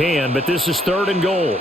Can, but this is 3rd and goal.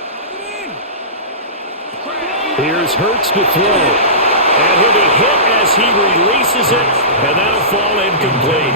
Here's Hurts to throw. And he'll be hit as he releases it, and that'll fall incomplete.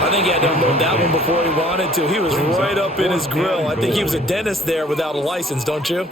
I think he had to unload that one before he wanted to. He was right up in his grill. I think he was a dentist there without a license, don't you?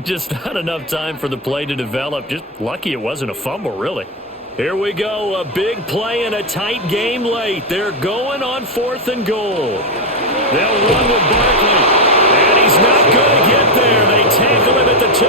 Just not enough time for the play to develop. Just lucky it wasn't a fumble, really. Here we go, a big play in a tight game late. They're going on 4th and goal. They'll run with Barkley, and he's not going to get there. They tackle him at the 2.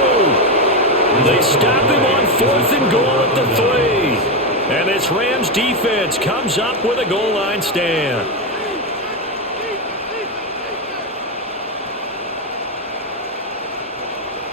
They stop him on 4th and goal at the 3. And this Rams defense comes up with a goal line stand.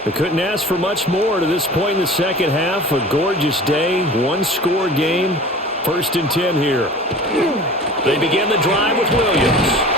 They couldn't ask for much more to this point in the second half. A gorgeous day, 1-score game. 1st and 10 here. They begin the drive with Williams.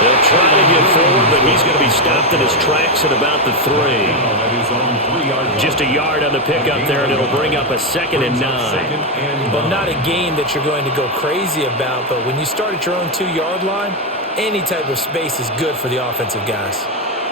They'll try to get forward, but he's going to be stopped in his tracks at about the 3. Just a yard on the pickup there, and it'll bring up a 2nd and 9. Well, not a game that you're going to go crazy about, but when you start at your own 2-yard line, any type of space is good for the offensive guys.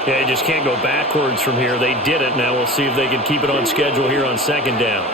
Yeah, you just can't go backwards from here. They did it. Now we'll see if they can keep it on schedule here on 2nd down.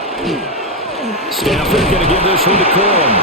Stafford going to give this one to Corum.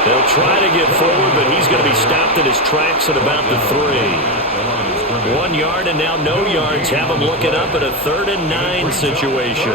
They'll try to get forward, but he's going to be stopped in his tracks at about the 3. 1 yard and now no yards. Have him looking up at a 3rd and 9 situation.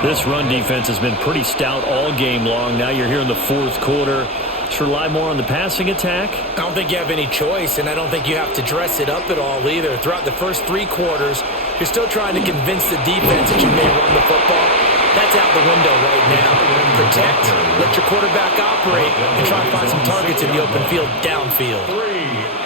This run defense has been pretty stout all game long. Now you're here in the 4th quarter. Should rely more on the passing attack. I don't think you have any choice, and I don't think you have to dress it up at all either. Throughout the first 3 quarters, you're still trying to convince the defense that you may run the football. That's out the window right now. Protect, let your quarterback operate, and try and find some targets in the open field downfield. 3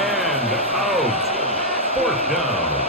and out. 4th down.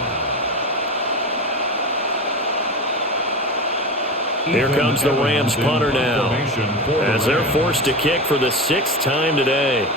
Here comes the Rams punter now, as they're forced to kick for the 6th time today.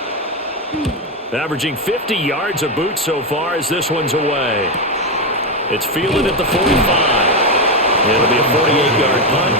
Averaging 50 yards a boot so far as this one's away. It's fielded at the 45. It'll be a 48-yard punt.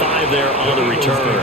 5 there on the return.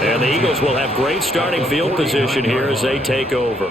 And the Eagles will have great starting field position here as they take over.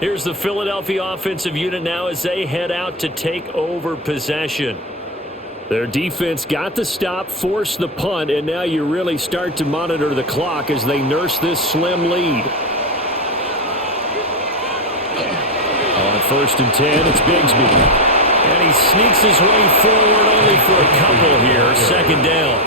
Here's the Philadelphia offensive unit now as they head out to take over possession. Their defense got the stop, forced the punt, and now you really start to monitor the clock as they nurse this slim lead. On 1st and 10, it's Bigsby. And he sneaks his way forward only for a couple here. 2nd down.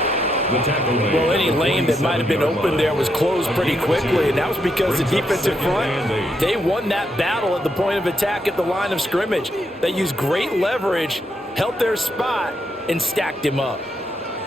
Well, any lane that might have been open there was closed pretty quickly, and that was because the defensive front, they won that battle at the point of attack at the line of scrimmage. They used great leverage, held their spot, and stacked him up.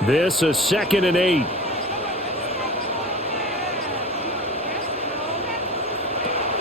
This is 2nd and 8.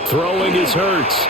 Throwing is Hurts.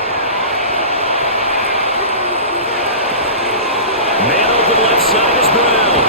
Man open left side is Brown.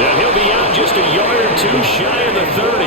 And he'll be out just a yard or 2 shy of the 30.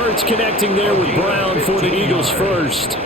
Hurts connecting there with Brown for the Eagles first.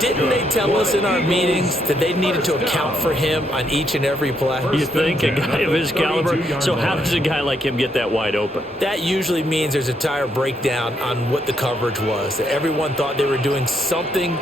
Didn't they tell us in our meetings that they needed to account for him on each and every play? You think, a guy of his caliber? So how does a guy like him get that wide open? That usually means there's a entire breakdown on what the coverage was. That everyone thought they were doing something,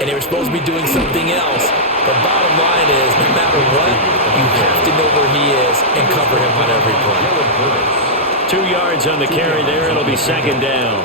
and they were supposed to be doing something else. The bottom line is, no matter what, you have to know where he is and cover him on every play. 2 yards on the carry there. It'll be 2nd down.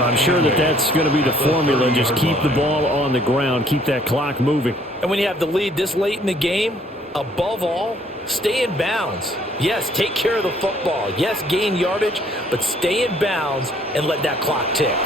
I'm sure that's going to be the formula. Just keep the ball on the ground. Keep that clock moving. And when you have the lead this late in the game, above all, stay in bounds. Yes, take care of the football. Yes, gain yardage, but stay in bounds and let that clock tick.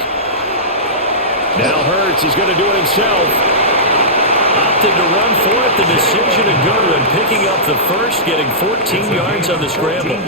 Now Hurts is going to do it himself. Opted to run for it. The decision to go, and picking up the first, getting 14 yards on the scramble.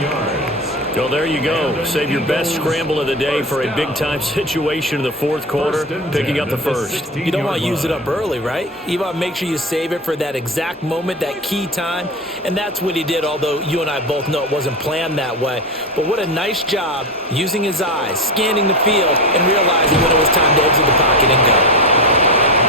Well, there you go. Save your best scramble of the day for a big-time situation in the 4th quarter, picking up the first. You don't want to use it up early, right? You want to make sure you save it for that exact moment, that key time, and that's what he did, although you and I both know it wasn't planned that way. But what a nice job using his eyes, scanning the field, and realizing when it was time to exit the pocket and go.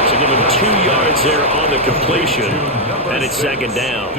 It's a They'll give him 2 yards there on the completion, and it's second down.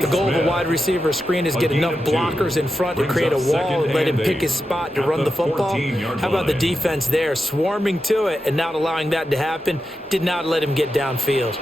The goal of a wide receiver screen is get enough blockers in front to create a wall and let him pick his spot to run the football. How about the defense there, swarming to it and not allowing that to happen, did not let him get downfield.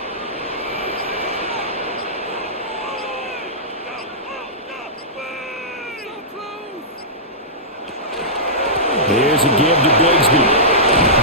Here's a give to Bigsby.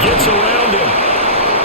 Gets around him.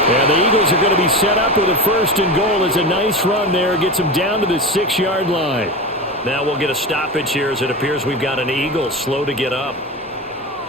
And the Eagles are going to be set up with a 1st and goal. As a nice run there. Gets him down to the 6-yard line. Now we'll get a stoppage here as it appears we've got an Eagle slow to get up.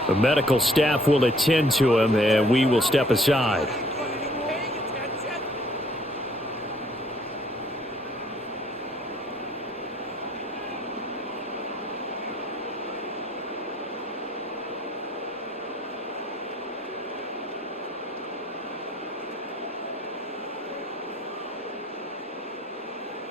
The medical staff will attend to him, and we will step aside.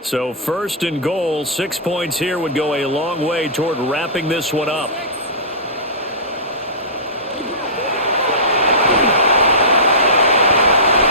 So 1st and goal, 6 points here would go a long way toward wrapping this one up.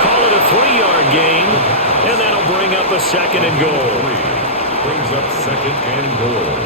Call it a 3-yard gain, and that'll bring up a 2nd and goal. Brings up 2nd and goal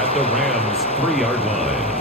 at the Rams' 3-yard line.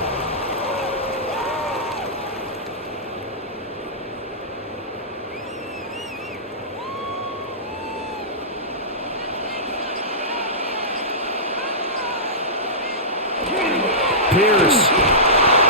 Pierce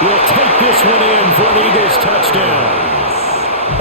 will take this one in for an Eagles touchdown.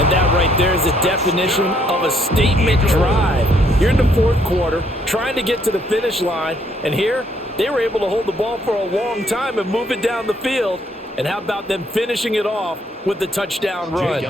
And that right there is the definition of a statement drive. You're in the 4th quarter, trying to get to the finish line, and here they were able to hold the ball for a long time and move it down the field. And how about them finishing it off with the touchdown run?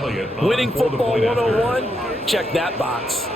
Winning football 101? Check that box.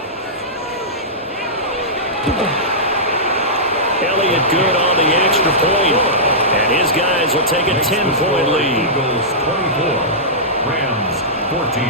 Elliott good on the extra point. And his guys will take a 10-point lead. Eagles 24, Rams 14.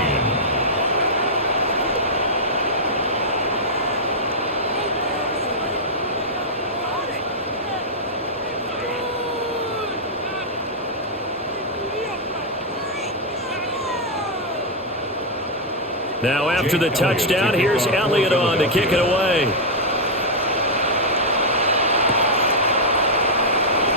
Now after the touchdown, here's Elliott on to kick it away.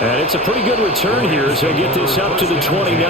And it's a pretty good return here as he'll get this up to the 29.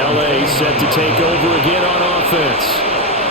L.A. set to take over again on offense.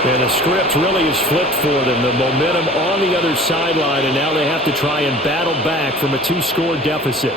And the script really is flipped for them. The momentum on the other sideline, and now they have to try and battle back from a 2-score deficit.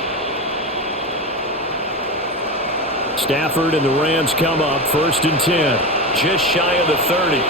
Stafford and the Rams come up 1st and 10. Just shy of the 30.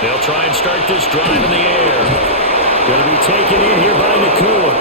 They'll try and start this drive in the air. Going to be taken in here by Nakua.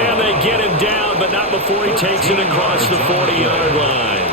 And they get him down, but not before he takes it across the 40-yard line.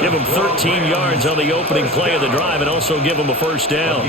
Give him 13 yards on the opening play of the drive and also give him a 1st down.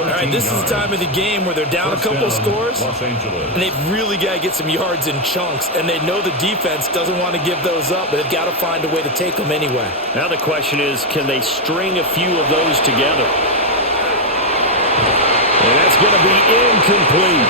All right, this is the time of the game where they're down a couple scores, and they've really got to get some yards in chunks, and they know the defense doesn't want to give those up, but they've got to find a way to take them anyway. Now the question is, can they string a few of those together? And that's going to be incomplete.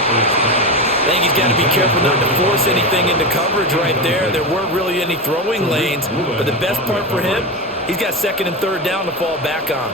I think he's got to be careful not to force anything into coverage right there. There weren't really any throwing lanes, but the best part for him, he's got 2nd and 3rd down to fall back on.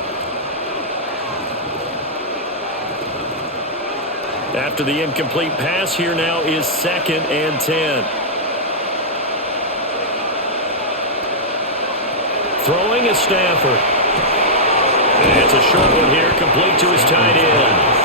After the incomplete pass, here now is 2nd and 10. Throwing is Stafford. And it's a short one here, complete to his tight end.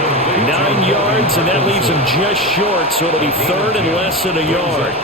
9 yards, and that leaves him just short, so it'll be 3rd and less than a yard.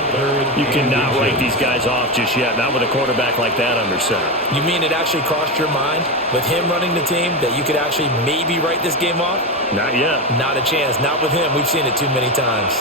You cannot write these guys off just yet, not with a quarterback like that under center. You mean it actually crossed your mind, with him running the team, that you could actually maybe write this game off? Not yet. Not a chance. Not with him. We've seen it too many times.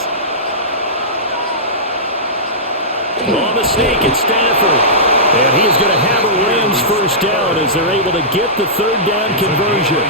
On the sneak, it's Stafford. And he's going to have a Rams 1st down as they're able to get the 3rd down conversion.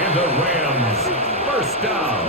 And the Rams 1st down.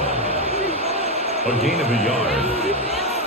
A gain of a yard.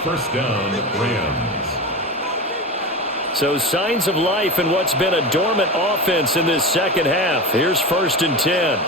1st down, Rams. So signs of life in what's been a dormant offense in this second half. Here's 1st and 10.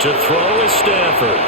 To throw is Stafford.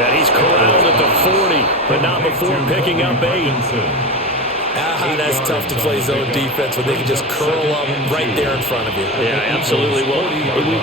And he's corralled at the 40, but not before picking up 8. That's tough to play zone defense when they can just curl up right there in front of you. Yeah, absolutely. Well,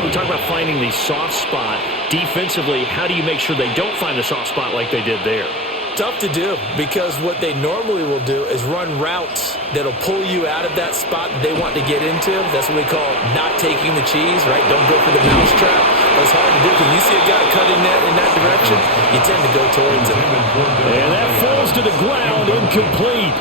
we talk about finding the soft spot. Defensively, how do you make sure they don't find the soft spot like they did there? Tough to do, because what they normally will do is run routes that'll pull you out of that spot that they want to get into. That's what we call not taking the cheese, right? Don't go for the mousetrap. But it's hard to do because you see a guy cutting that in that direction, you tend to go towards him. And that falls to the ground, incomplete.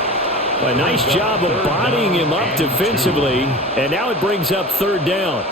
A nice job of bodying him up defensively, and now it brings up 3rd down.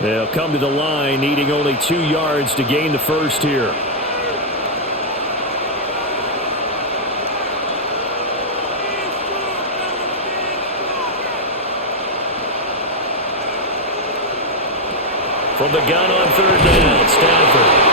They'll come to the line, needing only 2 yards to gain the first here. From the gun on 3rd down, Stafford.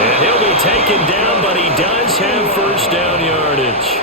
And he'll be taken down, but he does have first down yardage.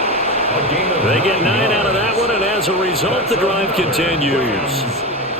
They get 9 out of that one, and as a result, the drive continues.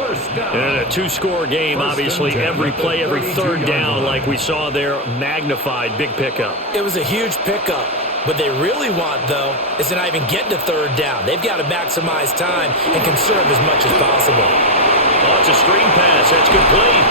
And a 2-score game, obviously, every play, every 3rd down, like we saw there, magnified, big pickup. It was a huge pickup. What they really want, though, is to not even get to 3rd down. They've got to maximize time and conserve as much as possible. Oh, it's a screen pass. That's complete.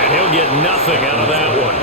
And he'll get nothing out of that one.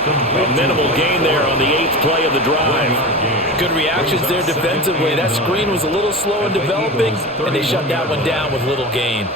A minimal gain there on the 8th play of the drive. Good reactions there defensively. That screen was a little slow in developing, and they shut that one down with little gain.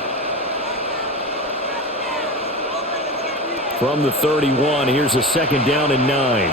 From the 31, here's a 2nd down and 9.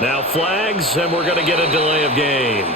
Now flags, and we're going to get a delay of game.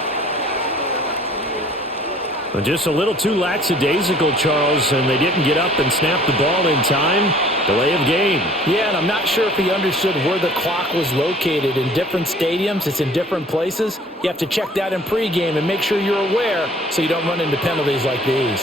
But just a little too lackadaisical, Charles, and they didn't get up and snap the ball in time. Delay of game. Yeah, and I'm not sure if he understood where the clock was located. In different stadiums, it's in different places. You have to check that in pregame and make sure you're aware so you don't run into penalties like these.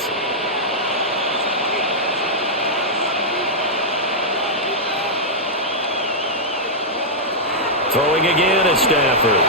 Throwing again is Stafford.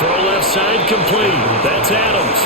Throw left side complete. That's Adams.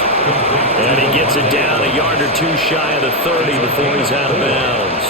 And he gets it down a yard or 2 shy of the 30 before he's out of bounds.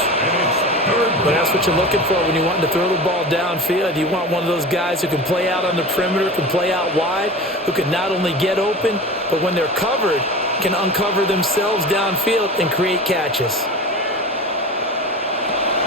But that's what you're looking for when you want to throw the ball downfield. You want one of those guys who can play out on the perimeter, can play out wide, who can not only get open, but when they're covered, can uncover themselves downfield and create catches.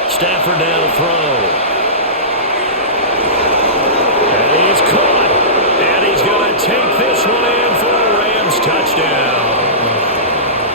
Stafford now to throw. And he's caught. And he's going to take this one in for a Rams touchdown.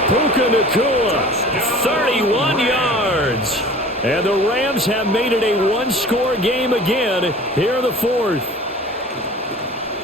Puka Nacua, 31 yards. And the Rams have made it a 1-score game again here in the 4th.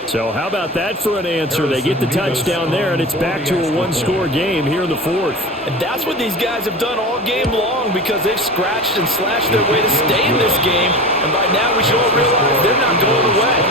So how about that for an answer? They get the touchdown there, and it's back to a 1-score game here in the 4th. And that's what these guys have done all game long because they've scratched and slashed their way to stay in this game. And by now we should all realize they're not going away.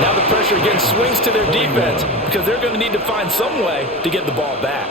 Now the pressure again swings to their defense because they're going to need to find some way to get the ball back.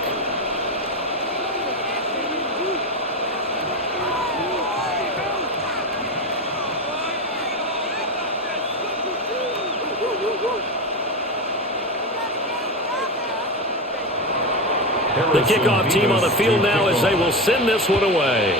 The kickoff team on the field now as they will send this one away.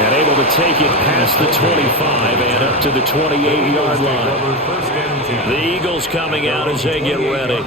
And able to take it past the 25 and up to the 28-yard line. The Eagles coming out as they get ready.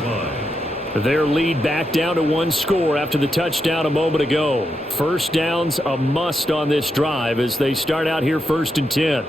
Their lead back down to 1 score after the touchdown a moment ago. First down's a must on this drive as they start out here 1st and 10.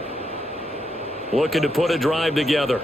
Looking to put a drive together.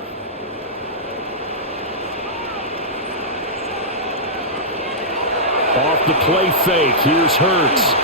Off the play fake. Here's Hurts.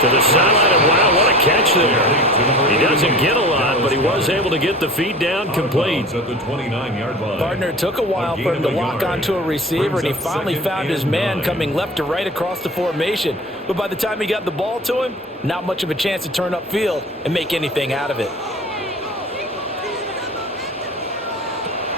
To the sideline, and wow, what a catch there. He doesn't get a lot, but he was able to get the feet down complete. At the 29-yard line. Partner, it took a while for him to lock onto a receiver, and he finally found his man coming left to right across the formation. But by the time he got the ball to him, not much of a chance to turn upfield and make anything out of it.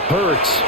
Hurts.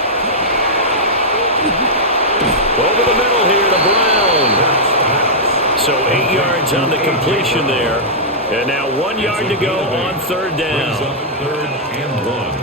Over the middle here to Brown. So 8 yards on the completion there. And now 1 yard to go on third down. Brings up 3rd and 1.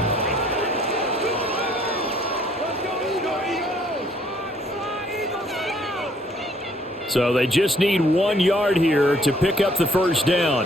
So they just need 1 yard here to pick up the first down.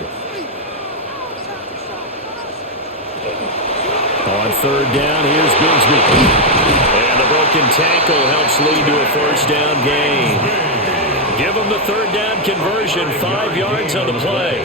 On third down, here's Bigsby. And the broken tackle helps lead to a first down gain. Give them the third down conversion, 5 yards on the play.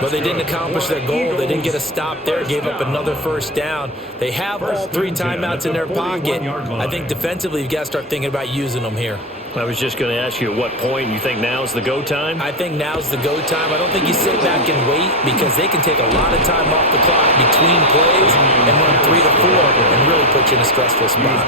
But they didn't accomplish their goal. They didn't get a stop there, gave up another first down. They have all 3 timeouts in their pocket. I think defensively you've got to start thinking about using them here. I was just going to ask you at what point you think now's the go time? I think now's the go time. I don't think you sit back and wait because they can take a lot of time off the clock between plays and run 3 to 4 and really put you in a stressful spot.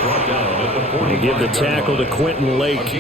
They give the tackle to Quentin Lake.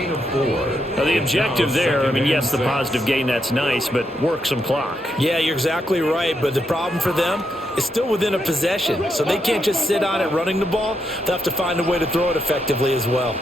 Now the objective there, I mean, yes, the positive gain, that's nice, but work some clock. Yeah, you're exactly right, but the problem for them is still within a possession, so they can't just sit on it running the ball. They'll have to find a way to throw it effectively as well.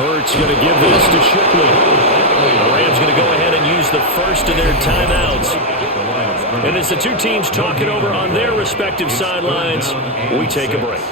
Hurts going to give this to Shipley. The Rams going to go ahead and use the first of their timeouts. And as the two teams talk it over on their respective sidelines, we take a break.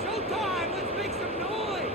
Showtime! Let's make some noise!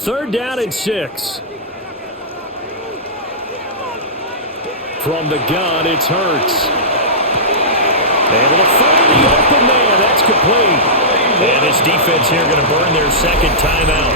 3rd down and 6. From the gun, it's Hurts. Able to find the open man. That's complete. And his defense here going to burn their second timeout.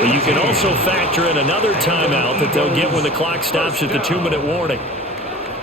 But you can also factor in another timeout that they'll get when the clock stops at the 2-minute warning.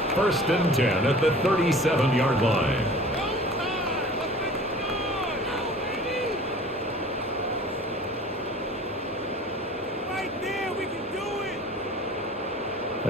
1st and 10 at the 37-yard line.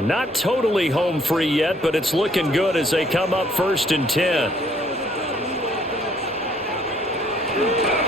Not totally home free yet, but it's looking good as they come up 1st and 10.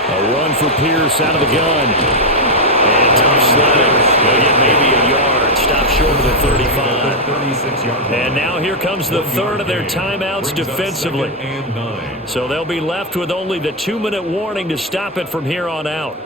A run for Pierce out of the gun. And tough sledding. They'll get maybe a yard. Stop short of the 35. And now here comes the third of their timeouts defensively. So they'll be left with only the 2-minute warning to stop it from here on out.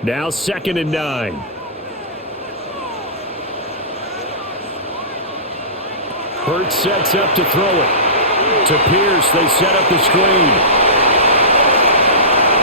Now 2nd and 9. Hurts sets up to throw it. To Pierce, they set up the screen.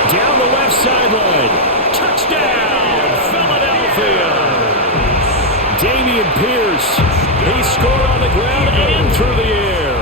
Down the left sideline. Touchdown, Philadelphia. Damian Pierce, he scored on the ground and through the air.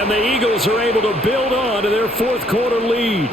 And the Eagles are able to build on to their 4th quarter lead.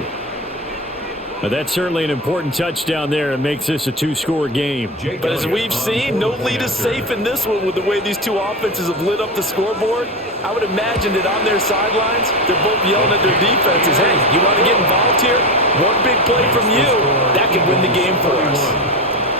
But that's certainly an important touchdown there and makes this a 2-score game. But as we've seen, no lead is safe in this one with the way these two offenses have lit up the scoreboard. I would imagine that on their sidelines, they're both yelling at their defenses, hey, you want to get involved here? One big play from you, that could win the game for us.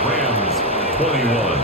Rams 21.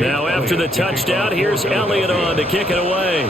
Now after the touchdown, here's Elliott on to kick it away.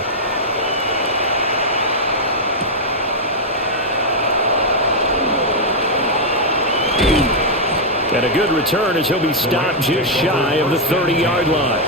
And a good return as he'll be stopped just shy of the 30-yard line.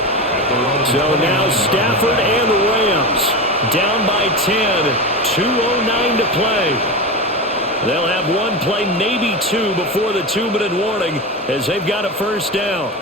So now Stafford and the Rams down by 10, 2:09 to play. They'll have one play, maybe two, before the 2-minute warning as they've got a first down.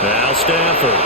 Now Stafford.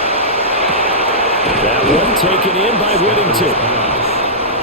That one taken in by Whittington.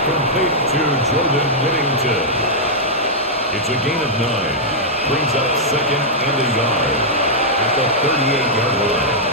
Complete to Jordan Whittington. It's a gain of 9. Brings up 2nd and a yard at the 38-yard line.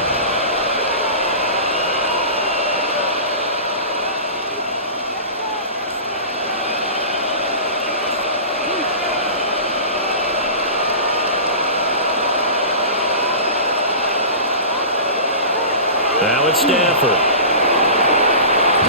it's Stafford.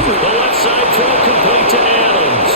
The left side throw complete to Adams.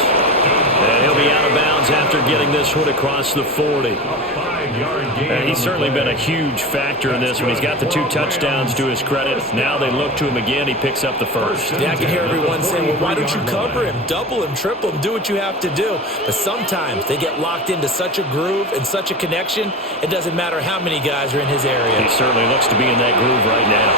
And he'll be out of bounds after getting this one across the 40. And he's certainly been a huge factor in this one. He's got the 2 touchdowns to his credit. Now they look to him again. He picks up the first. Yeah, I can hear everyone saying, well, why don't you cover him, double him, triple him, do what you have to do. But sometimes they get locked into such a groove and such a connection, it doesn't matter how many guys are in his area. He certainly looks to be in that groove right now.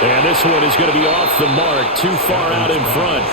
And this one is going to be off the mark, too far out in front.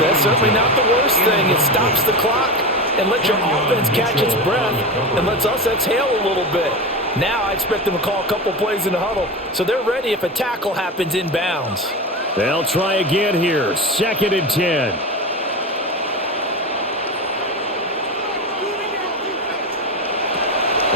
That's certainly not the worst thing. It stops the clock and lets your offense catch its breath and lets us exhale a little bit. Now I expect them to call a couple plays in the huddle, so they're ready if a tackle happens inbounds. They'll try again here. 2nd and 10.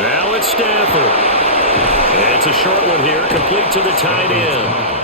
Now it's Stafford. It's a short one here, complete to the tight end.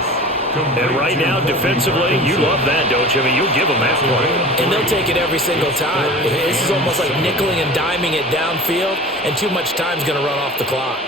And right now, defensively, you love that, don't you? I mean, you'll give them that play. And they'll take it every single time. This is almost like nickeling and diming it downfield, and too much time's going to run off the clock.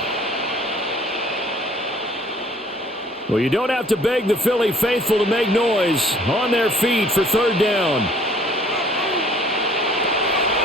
Well, you don't have to beg the Philly faithful to make noise. On their feet for 3rd down.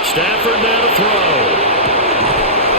Stafford now to throw.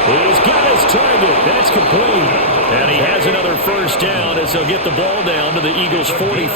He's got his target. That's complete. And he has another first down as they'll get the ball down to the Eagles' 43.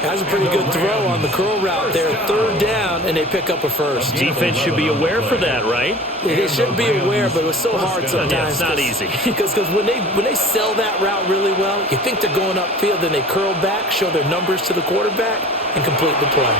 That's a pretty good throw on the curl route there. 3rd down, and they pick up a first. Defense should be aware for that, right? They should be aware, but it was so hard sometimes. Yeah, it's not easy. Because when they sell that route really well, you think they're going upfield, then they curl back, show their numbers to the quarterback, and complete the play.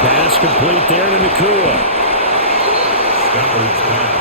Pass complete there to Nakua. Stafford's pass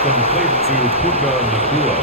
complete to Puka Nakua.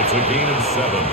It's a gain of 7.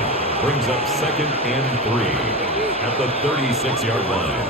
Brings up 2nd and 3 at the 36-yard line.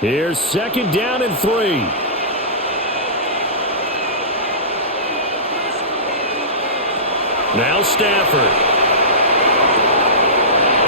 Here's 2nd down and 3. Now Stafford.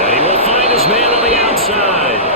And he will find his man on the outside.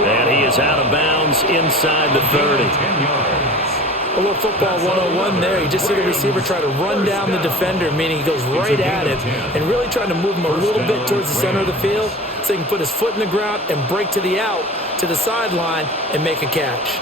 And he is out of bounds inside the 30. 10 yards. A little football 101 there. You just see the receiver try to run down the defender, meaning he goes right at him and really trying to move him a little bit towards the center of the field so he can put his foot in the ground and break to the out, to the sideline, and make a catch.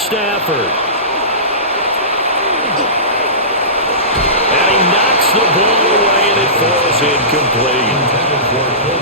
Stafford. The ball away, and it falls incomplete.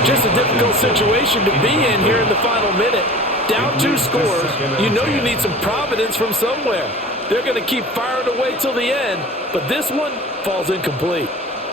Just a difficult situation to be in here in the final minute. Down 2 scores, you know you need some providence from somewhere. They're going to keep firing away till the end, but this one falls incomplete.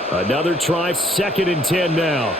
Another try, 2nd and 10 now.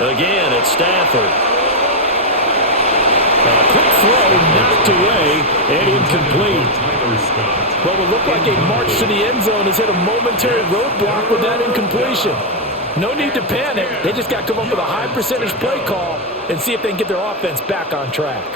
Again, it's Stafford. Quick throw, knocked away, and incomplete. Well, it looked like a march to the end zone has hit a momentary roadblock with that incompletion. No need to panic. They just got to come up with a high percentage play call and see if they can get their offense back on track.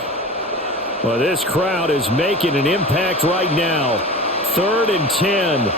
Well, this crowd is making an impact right now. 3rd and 10.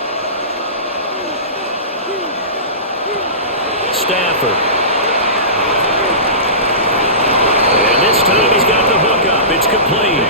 Stafford. This time he's got the hook up. It's complete.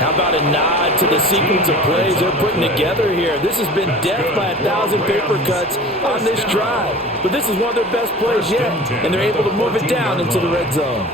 How about a nod to the sequence of plays they're putting together here? This has been death by 1,000 paper cuts on this drive. But this is one of their best plays yet, and they're able to move it down into the red zone.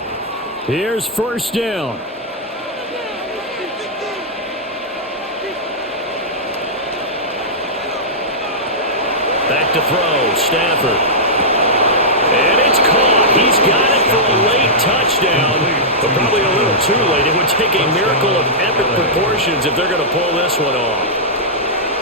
Here's 1st down. Back to throw. Stafford. And it's caught. He's got it for a late touchdown, but probably a little too late. It would take a miracle of epic proportions if they're going to pull this one off.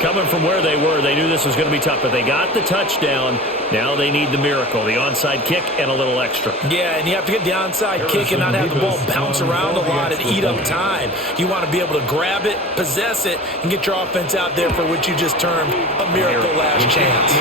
Coming from where they were, they knew this was going to be tough, but they got the touchdown. Now they need the miracle, the onside kick and a little extra. Yeah, and you have to get the onside kick and not have the ball bounce around a lot and eat up time. You want to be able to grab it, possess it, and get your offense out there for what you just termed a miracle last chance.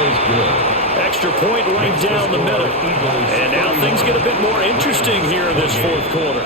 Extra point right down the middle. And now things get a bit more interesting here in this 4th quarter.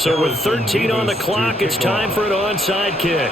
So with 13 on the clock, it's time for an onside kick.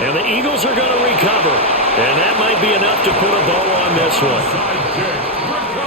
And the Eagles are going to recover. And that might be enough to put a bow on this one.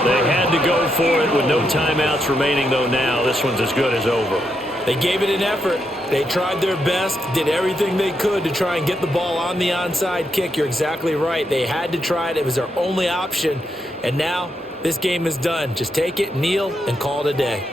They had to go for it with no timeouts remaining, though now. This one's as good as over. They gave it an effort. They tried their best, did everything they could to try and get the ball on the onside kick. You're exactly right. They had to try it. It was their only option. And now this game is done. Just take it, kneel, and call it a day.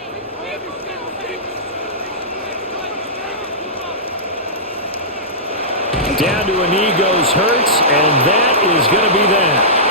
Down to a knee goes Hurts, and that is going to be that.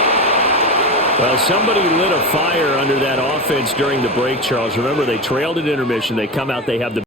Well, somebody lit a fire under that offense during the break, Charles. Remember, they trailed at intermission. They come out, they have the